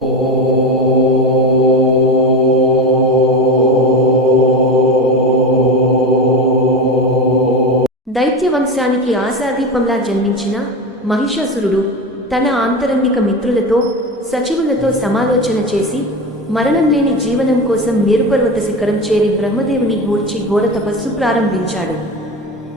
దైత్యవంశానికి ఆశాదీపంలా జన్మించిన మహిషాసురుడు తన ఆంతరంగిక మిత్రులతో సచివులతో సమాలోచన చేసి మరణం లేని జీవనం కోసం మేరుపర్వత శిఖరం చేరి బ్రహ్మదేవుని గూర్చి ఘోర తపస్సు ప్రారంభించాడు.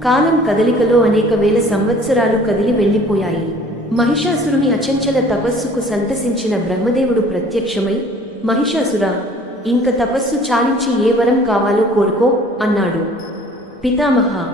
కాలం కదలికలో అనేక వేల సంవత్సరాలు కదిలి వెళ్లిపోయాయి. మహిషాసురుని అచంచల తపస్సుకు సంతసించిన బ్రహ్మదేవుడు ప్రత్యక్షమై, మహిషాసురా, ఇంక తపస్సు చాలించి ఏ వరం కావాలో కోరుకో అన్నాడు. పితామహ,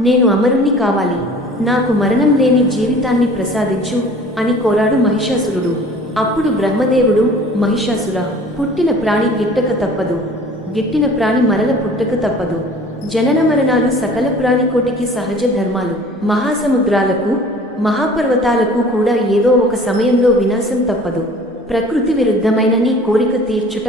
నేను అమరుణ్ణి కావాలి, నాకు మరణం లేని జీవితాన్ని ప్రసాదించు అని కోరాడు మహిషాసురుడు. అప్పుడు బ్రహ్మదేవుడు, మహిషాసురా, పుట్టిన ప్రాణి గిట్టక తప్పదు, గిట్టిన ప్రాణి మరల పుట్టక తప్పదు. జనన మరణాలు సకల ప్రాణికోటికి సహజ ధర్మాలు. మహాసముద్రాలకు మహాపర్వతాలకు కూడా ఏదో ఒక సమయంలో వినాశం తప్పదు. ప్రకృతి విరుద్ధమైన నీ కోరిక తీర్చుట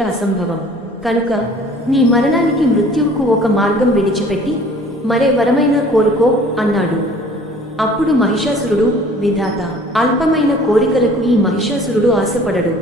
అసంభవం. కనుక నీ మరణానికి మృత్యువుకు ఒక మార్గం విడిచిపెట్టి మరే వరమైనా కోరుకో అన్నాడు. అప్పుడు మహిషాసురుడు, విధాత, అల్పమైన కోరికలకు ఈ మహిషాసురుడు ఆశపడడు.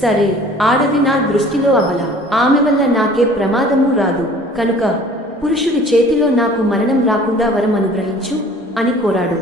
సరే, ఆడది నా దృష్టిలో అబల, ఆమె వల్ల నాకే ప్రమాదము రాదు, కనుక పురుషుడి చేతిలో నాకు మరణం రాకుండా వరం అనుగ్రహించు అని కోరాడు.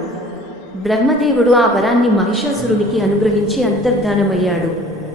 బ్రహ్మదేవుడు ఆ వరాన్ని మహిషాసురునికి అనుగ్రహించి అంతర్ధానమయ్యాడు.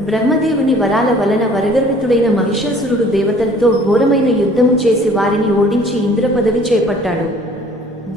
బ్రహ్మదేవుని వరాల వలన వరగర్వితుడైన మహిషాసురుడు దేవతలతో ఘోరమైన యుద్ధము చేసి వారిని ఓడించి ఇంద్ర పదవి చేపట్టాడు.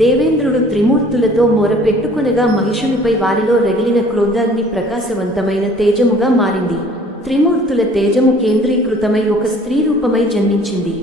దేవేంద్రుడు త్రిమూర్తులతో మొరపెట్టుకొనగా మహిషునిపై వారిలో రగిలిన క్రోధాగ్ని ప్రకాశవంతమైన తేజముగా మారింది. త్రిమూర్తుల తేజము కేంద్రీకృతమై ఒక స్త్రీ రూపమై జన్మించింది.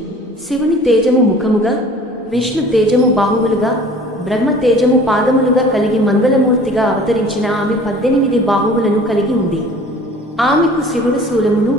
శివుని తేజము ముఖముగా, విష్ణు తేజము బాహువులుగా, బ్రహ్మ తేజము పాదములుగా కలిగి మంగళమూర్తిగా అవతరించిన ఆమె 18 బాహువులను కలిగి ఉంది. ఆమెకు శివుడు శూలమును,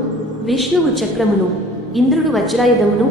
విష్ణువు చక్రమును, ఇంద్రుడు వజ్రాయుధమును,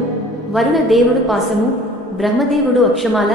వరుణ దేవుడు పాసము, బ్రహ్మదేవుడు అక్షమాల,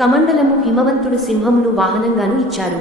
కమండలము, హిమవంతుడు సింహమును వాహనంగాను ఇచ్చారు.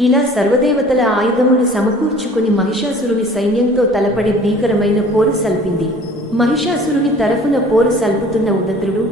ఇలా సర్వదేవతల ఆయుధములు సమకూర్చుకుని మహిషాసురుని సైన్యంతో తలపడి భీకరమైన పోరు సల్పింది. మహిషాసురుని తరఫున పోరు సల్పుతున్న ఉదద్రుడు,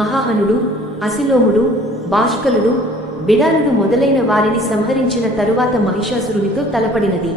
మహాహనుడు, అసిలోముడు, బాష్కలుడు, బిడాలుడు మొదలైన వారిని సంహరించిన తరువాత మహిషాసురునితో తలపడినది.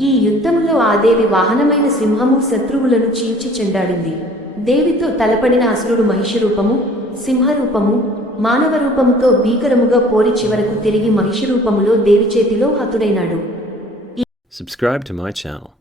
ఈ యుద్ధంలో ఆ దేవి వాహనమైన సింహము శత్రువులను చీల్చి చెండాడింది. దేవితో తలపడిన అసురుడు మహిషరూపము, సింహరూపము, మానవరూపముతో భీకరముగా పోరి చివరకు తిరిగి మహిషరూపములో దేవి చేతిలో హతుడైనాడు. Subscribe to my channel.